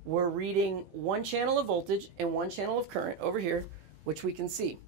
We're reading one channel of voltage and one channel of current over here, which we can see.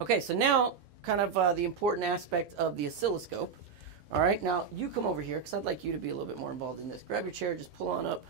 Okay, so now kind of the important aspect of the oscilloscope. All right, now you come over here because I'd like you to be a little bit more involved in this. Grab your chair, just pull on up.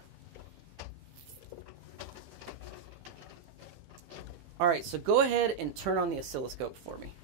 All right, so go ahead and turn on the oscilloscope for me.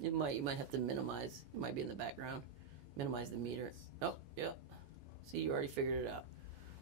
You might have to minimize. It might be in the background. Minimize the meter. Oh, yeah. See, you already figured it out.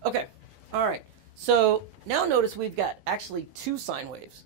Okay. All right. So now notice we've got actually two sine waves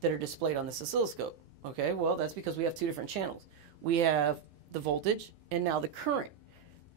that are displayed on this oscilloscope. Okay. Well, that's because we have two different channels. We have the voltage and now the current.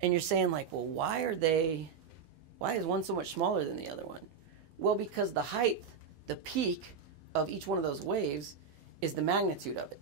And you're saying like, well, why is one so much smaller than the other one? Well, because the height, the peak of each one of those waves is the magnitude of it.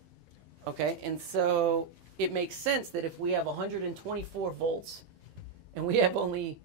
Okay, and so it makes sense that if we have 124 volts and we have only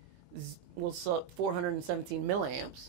417 milliamps,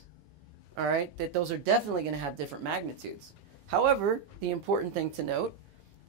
all right, that those are definitely going to have different magnitudes. However, the important thing to note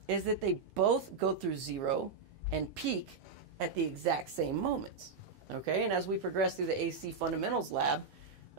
is that they both go through zero and peak at the exact same moments. Okay, and as we progress through the AC Fundamentals lab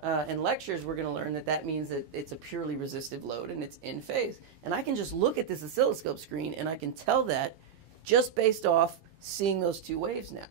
and lectures, we're going to learn that that means that it's a purely resistive load and it's in phase. And I can just look at this oscilloscope screen and I can tell that just based off seeing those two waves now.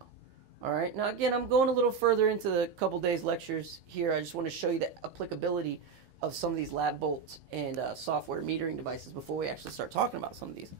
All right, now again, I'm going a little further into the couple days lectures here. I just want to show you the applicability of some of these LabVolt and software metering devices before we actually start talking about some of these.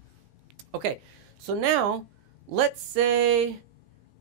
Okay, so now let's say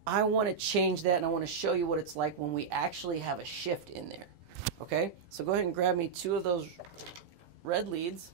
I want to change that and I want to show you what it's like when we actually have a shift in there. Okay, so go ahead and grab me two of those red leads.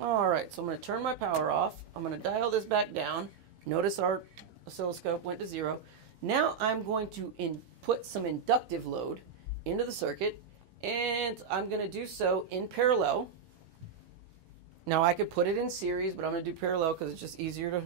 All right, so I'm going to turn my power off. I'm going to dial this back down. Notice our oscilloscope went to zero. Now I'm going to input some inductive load into the circuit, and I'm going to do so in parallel. Now I could put it in series, but I'm going to do parallel because it's just easier to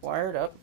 wire it up.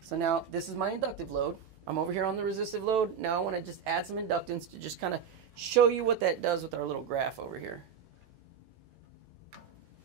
So now this is my inductive load. I'm over here on the resistive load. Now I want to just add some inductance to just kind of show you what that does with our little graph over here.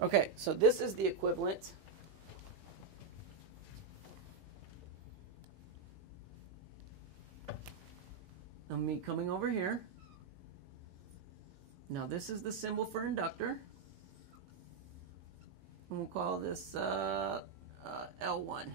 Okay, so this is the equivalent of me coming over here. Now this is the symbol for inductor. And we'll call this L1.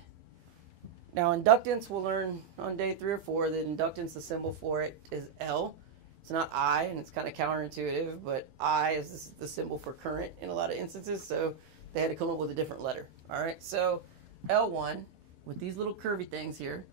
Now inductance, we'll learn on day 3 or 4 that inductance, the symbol for it is L. It's not I, and it's kind of counterintuitive, but I is the symbol for current in a lot of instances, so they had to come up with a different letter. All right, so L1 with these little curvy things here,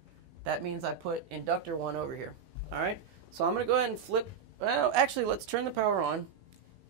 that means I put inductor 1 over here. All right, so I'm going to go ahead and flip. Well, actually, let's turn the power on.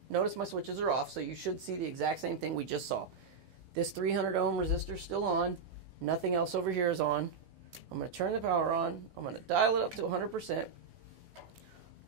Notice my switches are off, so you should see the exact same thing we just saw. This 300 ohm resistor is still on. Nothing else over here is on. I'm going to turn the power on. I'm going to dial it up to 100%.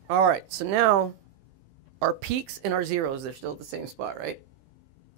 All right, so now our peaks and our zeros, they're still at the same spot, right?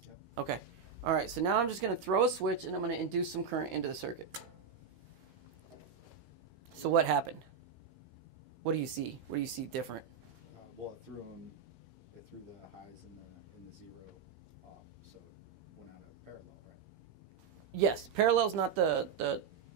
Yep. Okay. All right, so now I'm just going to throw a switch and I'm going to induce some current into the circuit. So what happened? What do you see? What do you see different? Well, it threw the highs and the zero off, so it went out of parallel, right? Yes, parallel's not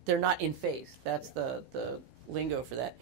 they're not in phase. That's the lingo for that.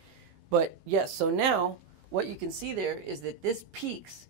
But yes, so now what you can see there is that this peaks,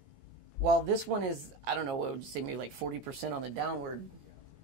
while this one is, I don't know, what would you say, maybe like 40% on the downward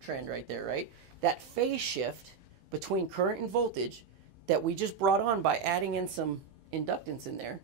trend right there, right? That phase shift between current and voltage that we just brought on by adding in some inductance in there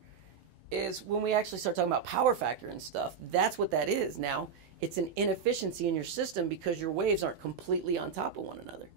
is when we actually start talking about power factor and stuff. That's what that is now. It's an inefficiency in your system because your waves aren't completely on top of one another.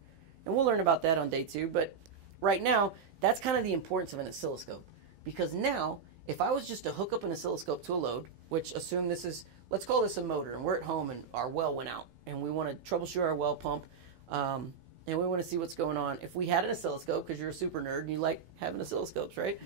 And we'll learn about that on day 2, but right now, that's kind of the importance of an oscilloscope. Because now, if I was just to hook up an oscilloscope to a load, which assume this is, let's call this a motor, and we're at home and our well went out, and we want to troubleshoot our well pump, and we want to see what's going on. If we had an oscilloscope, because you're a super nerd and you like having oscilloscopes, right?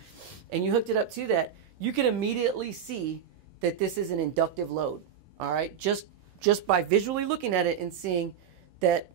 And you hooked it up to that, you can immediately see that this is an inductive load, all right? Just by visually looking at it and seeing that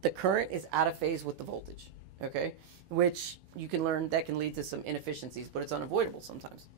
the current is out of phase with the voltage, okay? Which you can learn that can lead to some inefficiencies, but it's unavoidable sometimes.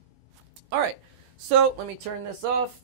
All right, so let me turn this off.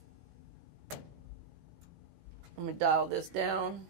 Let me dial this down.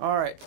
All right,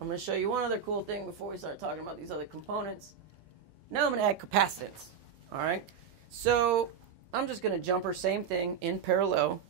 I'm going to show you one other cool thing before we start talking about these other components. Now I'm going to add capacitance, all right? So I'm just going to jumper, same thing, in parallel,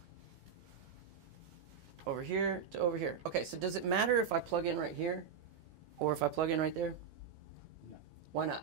over here to over here. Okay, so does it matter if I plug in right here or if I plug in right there? No. Why not?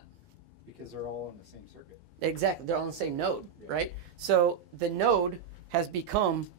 Because they're all on the same circuit. Exactly, they're on the same node, Yeah. right? So the node has become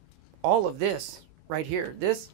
all of this right here. This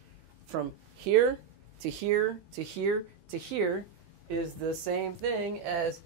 from here to here to here to here is the same thing as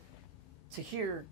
to here,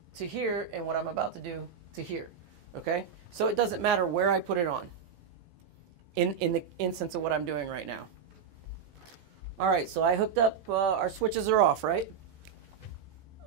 and what I'm about to do to here, okay? So it doesn't matter where I put it on in the instance of what I'm doing right now. All right, so I hooked up, our switches are off, right?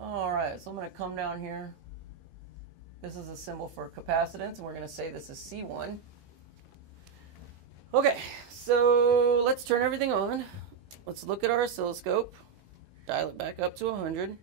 All right, so I'm going to come down here. This is a symbol for capacitance, and we're going to say this is C1. Okay, so let's turn everything on. Let's look at our oscilloscope. Dial it back up to 100.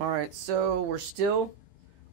All right, so we're still,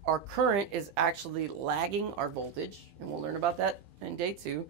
our current is actually lagging our voltage, and we'll learn about that in day 2.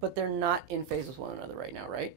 But they're not in phase with one another right now, right?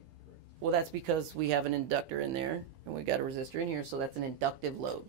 Well, that's because we have an inductor in there, and we've got a resistor in here, so that's an inductive load.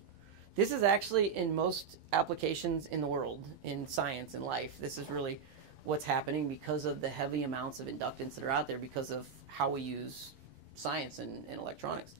This is actually in most applications in the world, in science and life. This is really what's happening because of the heavy amounts of inductance that are out there because of how we use science and electronics.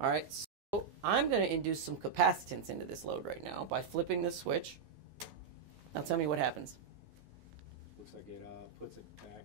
All right, so I'm going to induce some capacitance into this load right now by flipping this switch. Now tell me what happens. Looks like it puts it back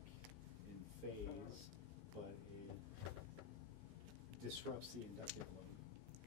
in phase, but it disrupts the inductive load.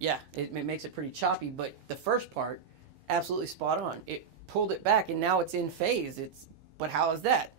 Yeah, it makes it pretty choppy, but the first part, absolutely spot on. It pulled it back, and now it's in phase. But how is that?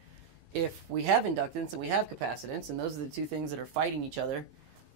If we have inductance and we have capacitance, and those are the two things that are fighting each other.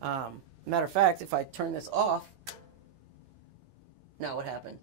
Matter of fact, if I turn this off, now what happened?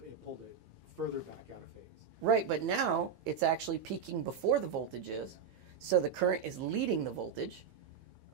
It pulled it further back out of phase. Right, but now it's actually peaking before the voltage is, so the current is leading the voltage.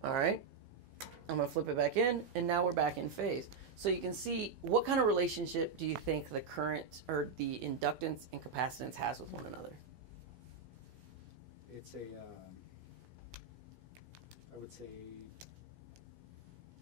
All right, I'm going to flip it back in, and now we're back in phase. So you can see, what kind of relationship do you think the current or the inductance and capacitance has with one another? It's a, I would say,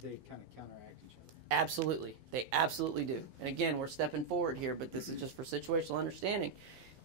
they kind of counteract each other. Absolutely. They absolutely do. And again, we're stepping forward here, but this is just for situational understanding.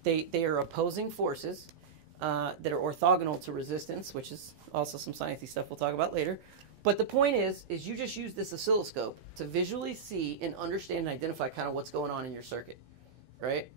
They are opposing forces that are orthogonal to resistance, which is also some sciencey stuff we'll talk about later. But the point is you just use this oscilloscope to visually see and understand and identify kind of what's going on in your circuit, right?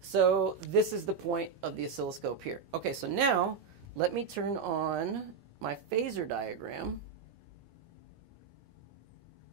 So this is the point of the oscilloscope here. Okay, so now let me turn on my phasor diagram.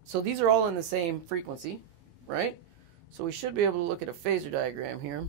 So these are all in the same frequency, right? So we should be able to look at a phasor diagram here.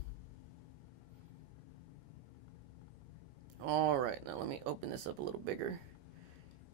All right, now let me open this up a little bigger.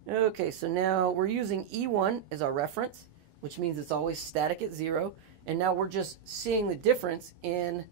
Okay, so now we're using E1 as our reference, which means it's always static at 0. And now we're just seeing the difference in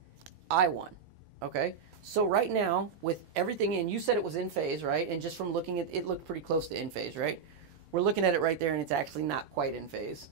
I1. Okay, so right now with everything in, you said it was in phase, right? And just from looking at it, looked pretty close to in phase, right? We're looking at it right there, and it's actually not quite in phase.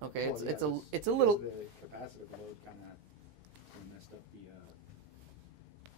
Okay, Well, it's a little. The capacitive load kind of messed up the I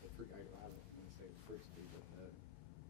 don't want to say frequency, but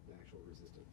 the actual resistance.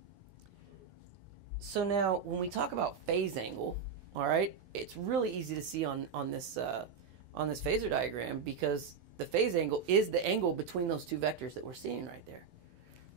So now, when we talk about phase angle, all right, it's really easy to see on this phasor diagram, because the phase angle is the angle between those two vectors that we're seeing right there,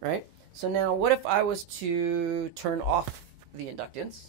right? So now, what if I was to turn off the inductance?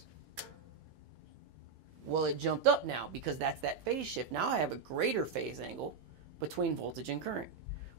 Well, it jumped up now because that's that phase shift. Now I have a greater phase angle between voltage and current.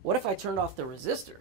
What if I turned off the resistor?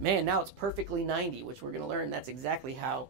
Man, now it's perfectly 90, which we're going to learn that's exactly how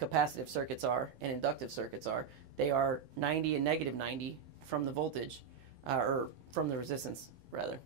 capacitive circuits are and inductive circuits are. They are 90 and negative 90 from the voltage, or from the resistance, rather.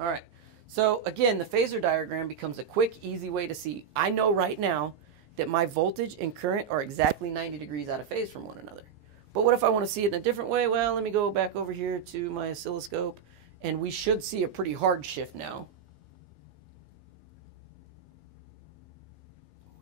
All right. So, again, the phasor diagram becomes a quick, easy way to see. I know right now that my voltage and current are exactly 90 degrees out of phase from one another. But what if I want to see it in a different way? Well, let me go back over here to my oscilloscope, and we should see a pretty hard shift now.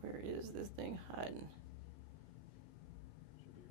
Where is this thing hiding?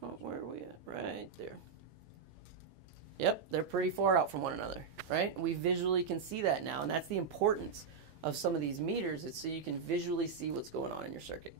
Oh, where are we at? Right there. Yep, they're pretty far out from one another, right? We visually can see that now, and that's the importance of some of these meters. It's so you can visually see what's going on in your circuit.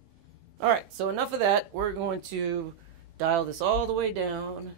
All right, so enough of that. We're going to dial this all the way down.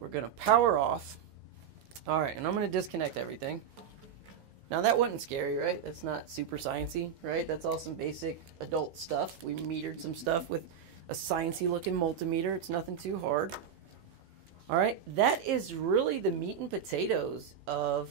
We're going to power off. All right, and I'm going to disconnect everything. Now, that wasn't scary, right? That's not super sciencey, right? That's all some basic adult stuff. We metered some stuff with a sciencey-looking multimeter. It's nothing too hard. All right, that is really the meat and potatoes of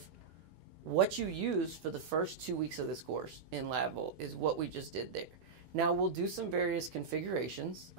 what you use for the first 2 weeks of this course in LabVolt is what we just did there. Now, we'll do some various configurations,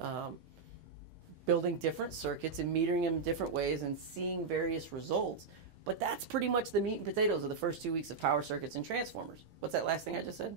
building different circuits and metering them in different ways and seeing various results. But that's pretty much the meat and potatoes of the first 2 weeks of power circuits and transformers. What's that last thing I just said?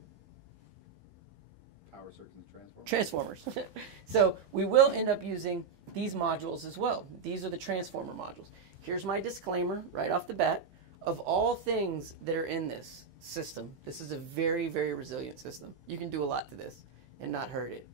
Power circuits and transformers. Transformers. So we will end up using these modules as well. These are the transformer modules. Here's my disclaimer right off the bat. Of all things that are in this system, this is a very, very resilient system. You can do a lot to this and not hurt it.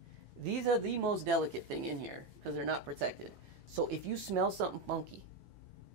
These are the most delicate thing in here because they're not protected. So if you smell something funky,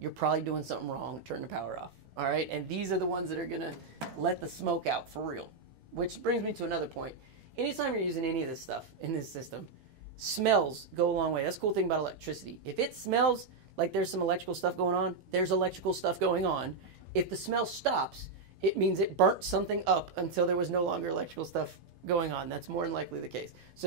you're probably doing something wrong. Turn the power off. All right? And these are the ones that are going to let the smoke out for real. Which brings me to another point. Anytime you're using any of this stuff in this system, smells go a long way. That's the cool thing about electricity. If it smells like there's some electrical stuff going on, there's electrical stuff going on. If the smell stops, it means it burnt something up until there was no longer electrical stuff going on. That's more than likely the case. So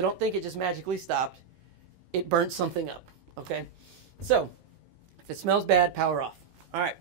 don't think it just magically stopped. It burnt something up, okay? So, if it smells bad, power off. All right.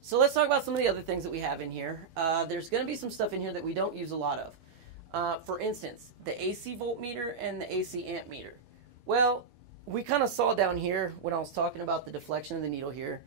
So let's talk about some of the other things that we have in here. There's going to be some stuff in here that we don't use a lot of. For instance, the AC voltmeter and the AC amp meter. Well, we kind of saw down here when I was talking about the deflection of the needle here.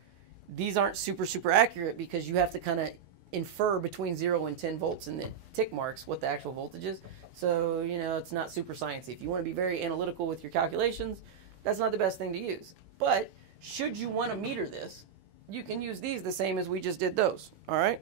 These aren't super, super accurate because you have to kind of infer between 0 and 10 volts in the tick marks what the actual voltage is. So, you know, it's not super sciencey. If you want to be very analytical with your calculations, that's not the best thing to use. But should you want to meter this, you can use these the same as we just did those. All right?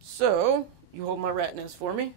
So, you hold my rat nest for me.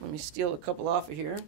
Let me steal a couple off of here.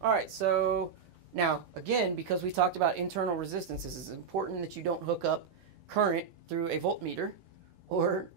All right, so now, again, because we talked about internal resistance, it's important that you don't hook up current through a voltmeter or,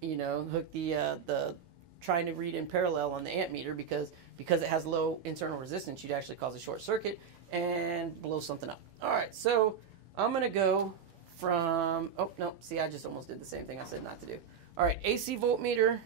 you know, hook the trying to read in parallel on the amp meter because it has low internal resistance, you'd actually cause a short circuit and blow something up. All right, so I'm going to go from, oh, no, see, I just almost did the same thing I said not to do. All right, AC voltmeter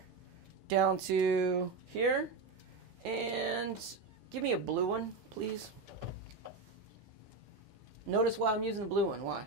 down to here, and give me a blue one, please. Notice why I'm using the blue one. Why?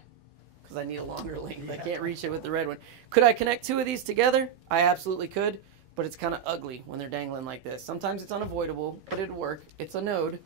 Because I need a longer length. I can't reach it with the red one. Could I connect two of these together? I absolutely could, but it's kind of ugly when they're dangling like this. Sometimes it's unavoidable, but it'd work. It's a node.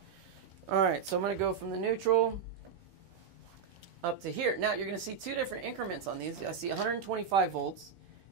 All right, so I'm going to go from the neutral up to here. Now, you're going to see two different increments on these. I see 125 volts,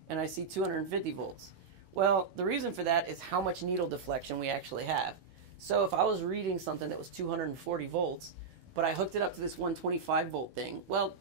and I see 250 volts. Well, the reason for that is how much needle deflection we actually have. So if I was reading something that was 240 volts, but I hooked it up to this 125 volt thing, well,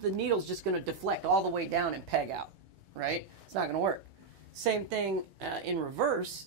the needle's just going to deflect all the way down and peg out, right? It's not going to work. Same thing in reverse.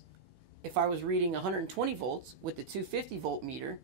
If I was reading 120 volts with the 250 volt meter,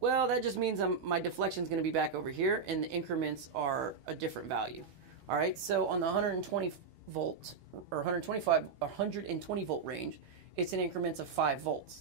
well, that just means my deflection is going to be back over here, and the increments are a different value. All right, so on the 120 volt or 120 volt range, it's in increments of 5 volts.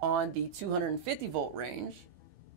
On the 250 volt range,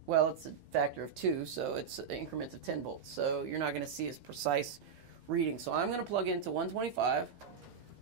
well, it's a factor of 2, so it's increments of 10 volts. So you're not going to see as precise reading. So I'm going to plug into 125.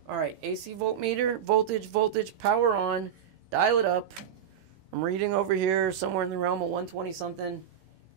All right, AC voltmeter, voltage, power on, dial it up. I'm reading over here somewhere in the realm of 120 something.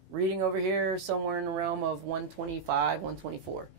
Reading over here somewhere in the realm of 125, 124.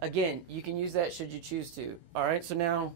Again, you can use that should you choose to. All right, so now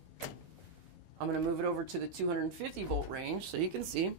I'm going to move it over to the 250 volt range so you can see.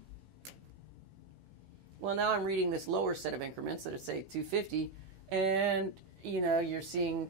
Well, now I'm reading this lower set of increments that are, say, 250, and, you know, you're seeing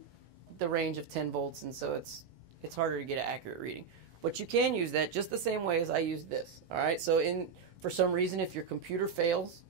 the range of 10 volts, and so it's harder to get an accurate reading. But you can use that just the same way as I used this. All right, so for some reason, if your computer fails,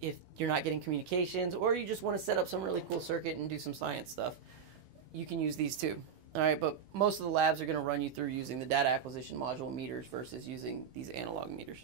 if you're not getting communications, or you just want to set up some really cool circuit and do some science stuff, you can use these too. All right, but most of the labs are going to run you through using the data acquisition module meters versus using these analog meters.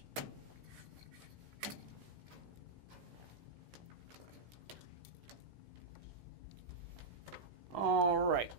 All right.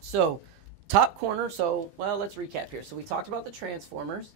So, top corner, well, let's recap here. So we talked about the transformers.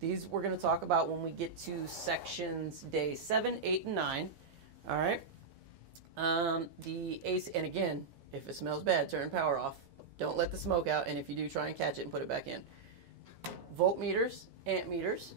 These we're going to talk about when we get to sections day 7, 8, and 9. All right. The AC, and again, if it smells bad, turn power off. Don't let the smoke out, and if you do, try and catch it and put it back in. Voltmeters, amp meters.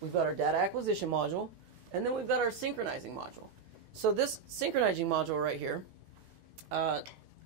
We've got our data acquisition module, and then we've got our synchronizing module. So this synchronizing module right here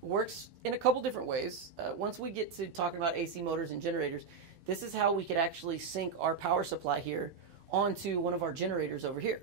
works in a couple different ways. Once we get to talking about AC motors and generators, this is how we could actually sync our power supply here onto one of our generators over here,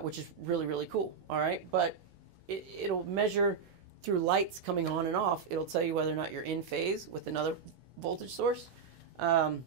which is really, really cool. All right, but it'll measure through lights coming on and off. It'll tell you whether or not you're in phase with another voltage source, and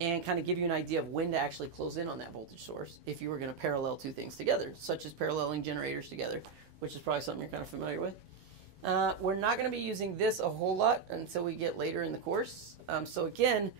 kind of give you an idea of when to actually close in on that voltage source if you were going to parallel two things together, such as paralleling generators together, which is probably something you're kind of familiar with. We're not going to be using this a whole lot until we get later in the course. So again,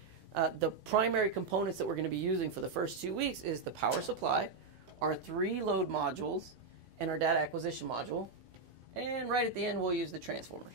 the primary components that we're going to be using for the first 2 weeks is the power supply, our 3 load modules, and our data acquisition module. And right at the end, we'll use the transformers.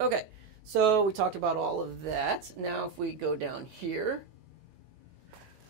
Okay, so we talked about all of that. Now if we go down here,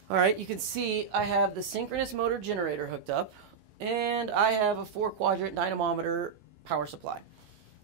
all right, you can see I have the synchronous motor generator hooked up, and I have a 4-quadrant dynamometer power supply.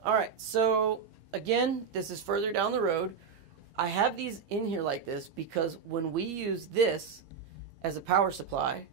All right, so again, this is further down the road. I have these in here like this because when we use this as a power supply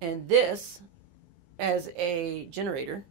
and this as a generator,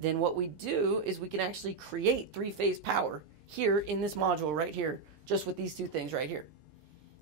then what we do is we can actually create 3-phase power here in this module right here, just with these 2 things right here.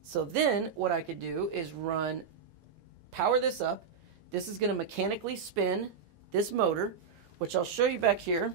So then what I could do is power this up. This is going to mechanically spin this motor, which I'll show you back here.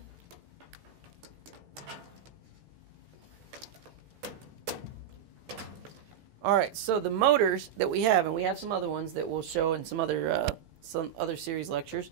All right, so the motors that we have, and we have some other ones that we'll show in some other series lectures,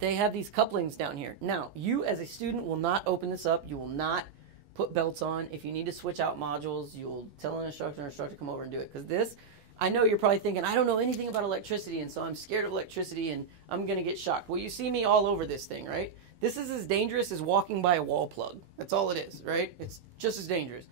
they have these couplings down here. Now, you as a student will not open this up. You will not put belts on. If you need to switch out modules, you'll tell an instructor to come over and do it. Because this, I know you're probably thinking, I don't know anything about electricity, and so I'm scared of electricity, and I'm going to get shocked. Well, you see me all over this thing, right? This is as dangerous as walking by a wall plug. That's all it is, right? It's just as dangerous.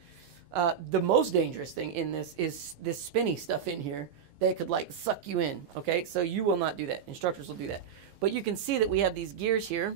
The most dangerous thing in this is this spinny stuff in here that could, like, suck you in, okay? So you will not do that. Instructors will do that. But you can see that we have these gears here,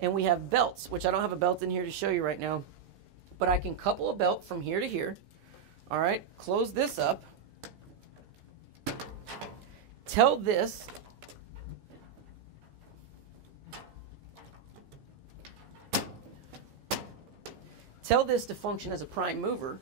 and we have belts, which I don't have a belt in here to show you right now. But I can couple a belt from here to here. All right, close this up. Tell this to function as a prime mover.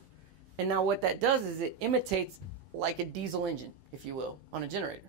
And now what that does is it imitates like a diesel engine, if you will, on a generator.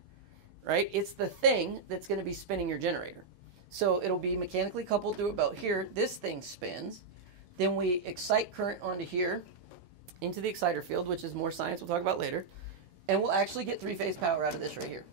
right? It's the thing that's going to be spinning your generator. So it'll be mechanically coupled to about here. This thing spins. Then we excite current onto here into the exciter field, which is more science we'll talk about later. And we'll actually get three-phase power out of this right here.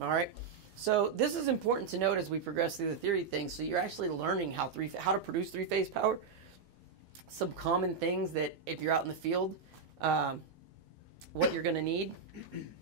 All right? So this is important to note as we progress through the theory things. So you're actually learning how to produce three-phase power. Some common things that if you're out in the field, what you're going to need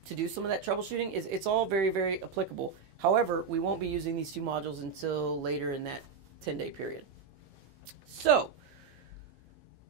to do some of that troubleshooting is it's all very, very applicable. However, we won't be using these two modules until later in that 10-day period. So,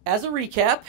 as a recap,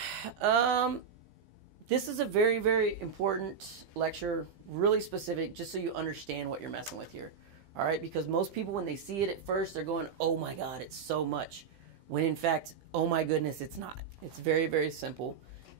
this is a very, very important lecture, really specific, just so you understand what you're messing with here. All right, because most people, when they see it at first, they're going, oh my God, it's so much. When in fact, oh my goodness, it's not. It's very, very simple.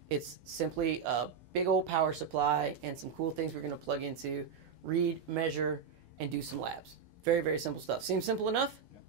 It's simply a big old power supply and some cool things we're going to plug into, read, measure, and do some labs. Very, very simple stuff. Seems simple enough? Yeah.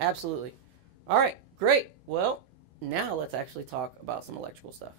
Absolutely. All right, great. Well, now let's actually talk about some electrical stuff.